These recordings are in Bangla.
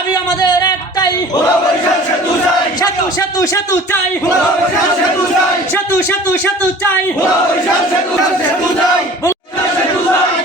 দাবি আমাদের একটাই, সেতু সেতু সেতু চাই, সেতু সেতু সেতু চাই,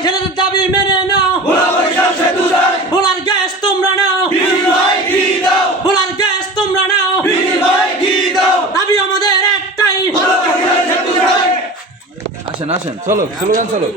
ছেলেদের দাবি মেনে নাও, ভোলার গ্যাস তোমরা নাও, ভোলার গ্যাস তোমরা নাও, দাবি আমাদের একটাই। আসেন আসেন, চলো স্লোগান চলো।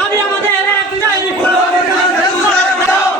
দাবি আমাদের একটাই,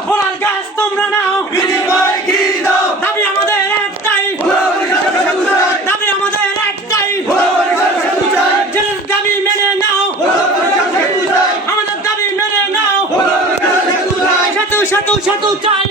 ভোলার গ্যাস তোমরা নাও, দাবি আমাদের একটাই, দাবি আমাদের একটাই, ছেলেদের দাবি মেনে নাও, আমাদের দাবি মেনে নাও, সেতু সেতু সেতু চাই,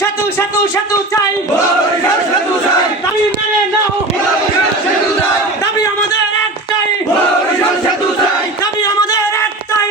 সেতু সেতু সেতু চাই, দাবি মেনে নাও, দাবি আমাদের একটাই, দাবি আমাদের একটাই,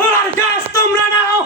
ভোলার গ্যাস তোমরা নাও,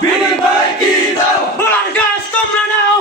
ভোলার গ্যাস তোমরা নাও,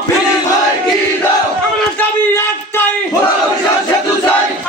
আমাদের দাবি একটাই,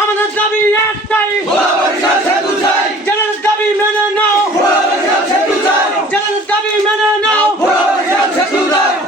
আমাদের দাবি একটাই, জেলের দাবি মেনে নাও, জেলের দাবি মেনে নাও,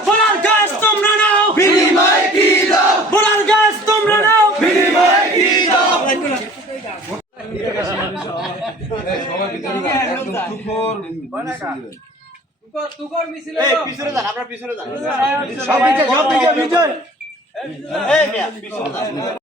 ভোলার গ্যাস তোমরা নাও, ভোলার গ্যাস তোমরা নাও,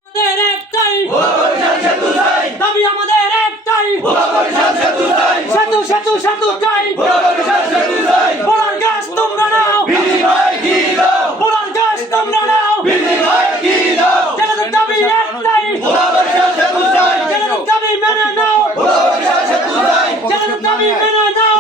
আমাদের একটাই, দাবি আমাদের একটাই, সেতু সেতু সেতু চাই, ভোলার গ্যাস তোমরা নাও, ভোলার গ্যাস তোমরা নাও, জেলেদের দাবি একটাই, জেলেদের দাবি মেনে নাও, জেলেদের দাবি মেনে নাও,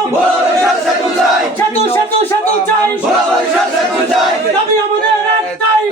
সেতু সেতু সেতু চাই, দাবি আমাদের একটাই,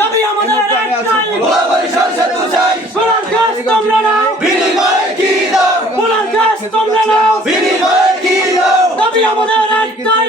দাবি আমাদের একটাই, ভোলার গ্যাস তোমরা নাও, ভোলার গ্যাস তোমরা নাও, দাবি আমাদের একটাই,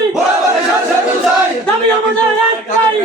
দাবি আমাদের একটাই,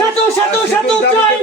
সেতু সেতু সেতু চাই,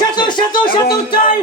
সেতু সেতু সেতু চাই,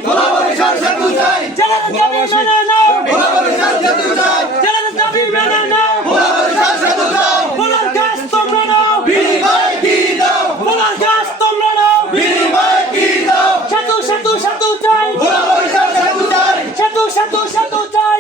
জেলেদের দাবি মেনে নাও, জেলেদের দাবি মেনে নাও, ভোলার গ্যাস তোমরা নাও, ভোলার গ্যাস তোমরা নাও, সেতু সেতু সেতু চাই, সেতু সেতু সেতু চাই,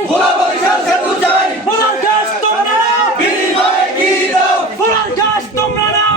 ভোলার গ্যাস তোমরা নাও, ভোলার গ্যাস তোমরা নাও,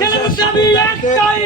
জেলেদের দাবি একটাই,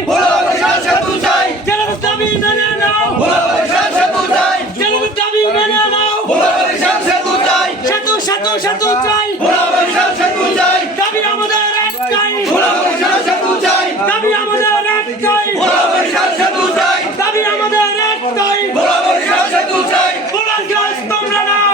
জেলেদের দাবি মেনে নাও, জেলেদের দাবি মেনে নাও, সেতু সেতু সেতু চাই, দাবি আমাদের একটাই, দাবি আমাদের একটাই, দাবি আমাদের একটাই, ভোলার গ্যাস তোমরা নাও,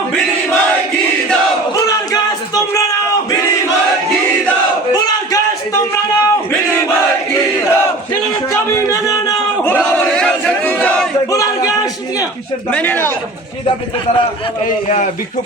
ভোলার গ্যাস তোমরা নাও, ভোলার গ্যাস তোমরা নাও, জেলেদের দাবি মেনে নাও, ভোলার গ্যাস মেনে নাও। কি দাবিতে তারা এই বিক্ষোভ?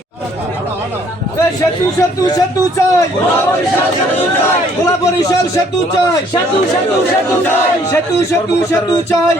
সেতু সেতু সেতু চাই, ভোলা বরিশাল সেতু চাই, সেতু সেতু সেতু চাই, সেতু সেতু সেতু চাই,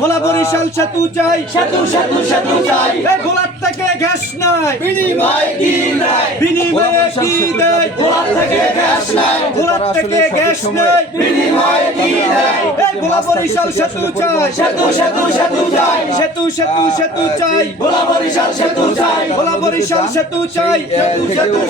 ভোলা বরিশাল সেতু চাই, সেতু সেতু সেতু চাই, এই ভোলার থেকে গ্যাস নাই, বিনিময় কি নাই, বিনিময়ে কি দেয়, ভোলার থেকে গ্যাস নাই, ভোলার থেকে গ্যাস নেই, বিনিময় কি নাই, এই ভোলা বরিশাল সেতু চাই, সেতু সেতু সেতু চাই, সেতু সেতু সেতু চাই, ভোলা বরিশাল সেতু চাই, ভোলা বরিশাল সেতু চাই, সেতু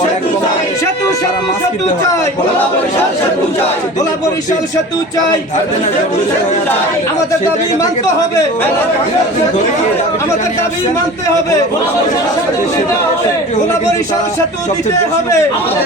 সেতু চাই, সেতু সেতু সেতু চাই, ভোলা বরিশাল সেতু চাই, ভোলা বরিশাল সেতু চাই, আমাদের দাবি মানতে হবে, আমাদের দাবি মানতে হবে, ভোলা বরিশাল সেতু দিতে হবে,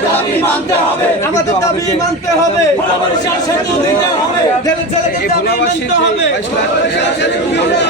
দাবি মানতে হবে, আমাদের দাবি মানতে হবে, ভোলা বরিশাল সেতু দিতে হবে, ছেলেদের দাবি মানতে হবে,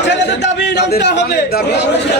ছেলেদের দাবি মানতে হবে, দাবি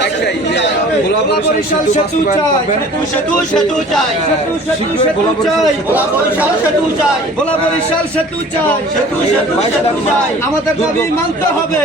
একটাই যে ভোলা ভোলা বরিশাল সেতু চাই, সেতু সেতু চাই, সেতু সেতু সেতু চাই, ভোলা বরিশাল সেতু চাই, ভোলা বরিশাল সেতু চাই, সেতু সেতু সেতু চাই, আমাদের দাবি মানতে হবে,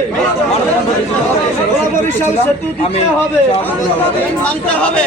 ভোলা বরিশাল সেতু দিতে হবে, মানতে হবে।